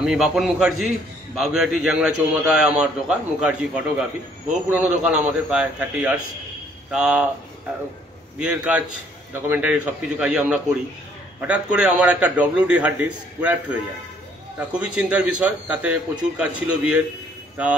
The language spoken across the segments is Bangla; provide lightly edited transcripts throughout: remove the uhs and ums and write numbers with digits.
আমি বাপন মুখার্জি, বাগুইহাটি জ্যাংরা চৌমাথায় আমার দোকান মুখার্জি ফটোগ্রাফি। বহু পুরনো দোকান আমাদের, প্রায় 30 ইয়ার্স। তা বিয়ের কাজ, ডকুমেন্টারি সব কিছু কাজই আমরা করি। হঠাৎ করে আমার একটা WD হার্ড ডিস্ক ক্র্যাপ্ট হয়ে যায়। তা খুবই চিন্তার বিষয়, তাতে প্রচুর কাজ ছিল বিয়ের। তা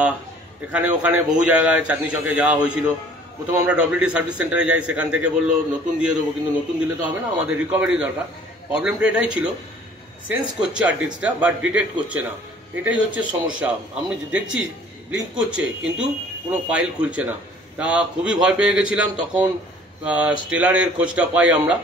এখানে ওখানে বহু জায়গায় চাঁদনি চকে যাওয়া হয়েছিল। প্রথম আমরা WD সার্ভিস সেন্টারে যাই, সেখান থেকে বললো নতুন দিয়ে দেবো, কিন্তু নতুন দিলে তো হবে না, আমাদের রিকভারি দরকার। প্রবলেমটা এটাই ছিল, সেন্স করছে হার্ড ডিস্কটা বাট ডিটেক্ট করছে না, এটাই হচ্ছে সমস্যা। আমি দেখছি ব্লিঙ্ক করছে কিন্তু কোনো ফাইল খুলছে না। তা খুবই ভয় পেয়ে গেছিলাম। তখন স্টেলারের খোঁজটা পাই আমরা,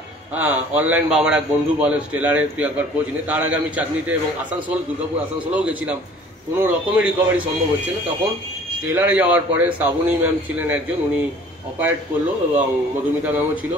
অনলাইন, বা আমার এক বন্ধু বলে স্টেলারের তুই একবার খোঁজ নে। তার আগে আমি চাঁদনিতে এবং আসানসোল, দুর্গাপুর আসানসোলেও গেছিলাম, কোনো রকমের রিকভারি সম্ভব হচ্ছে না। তখন স্টেলারে যাওয়ার পরে শ্রাবণী ম্যাম ছিলেন একজন, উনি অপারেট করলো, এবং মধুমিতা ম্যামও ছিল।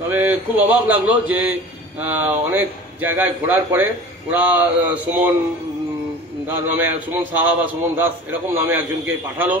তবে খুব অবাক লাগলো যে অনেক জায়গায় ঘোরার পরে ওরা সুমন দাস নামে, সুমন সাহা বা সুমন দাস এরকম নামে একজনকে পাঠালো,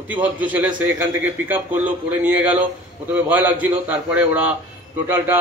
অতি ভদ্র ছেলে। সে এখান থেকে পিক আপ করলো, করে নিয়ে গেল। প্রথমে ভয় লাগছিল, তারপরে ওরা টোটালটা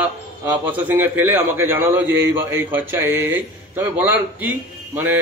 প্রসেসিংয়ে ফেলে আমাকে জানালো যে এই খরচা এই। তবে বলার কি, মানে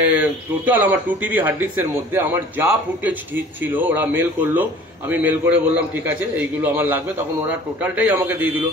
টোটাল আমার 2 TB হার্ড ডিস্কের মধ্যে আমার যা ফুটেজ ছিল ওরা মেল করলো। আমি মেল করে বললাম ঠিক আছে এইগুলো আমার লাগবে, তখন ওরা টোটালটাই আমাকে দিয়ে দিল।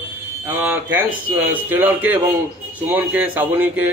থ্যাঙ্কস স্টেলারকে এবং সুমনকে, শ্রাবণীকে,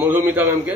মধুমিতা ম্যামকে।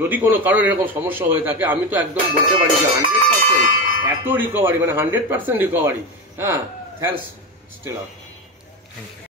যদি কোনো কারণ এরকম সমস্যা হয়ে থাকে, আমি তো একদম বলতে পারি যে 100% এত রিকভারি, মানে 100% রিকভারি। Thanks stellar.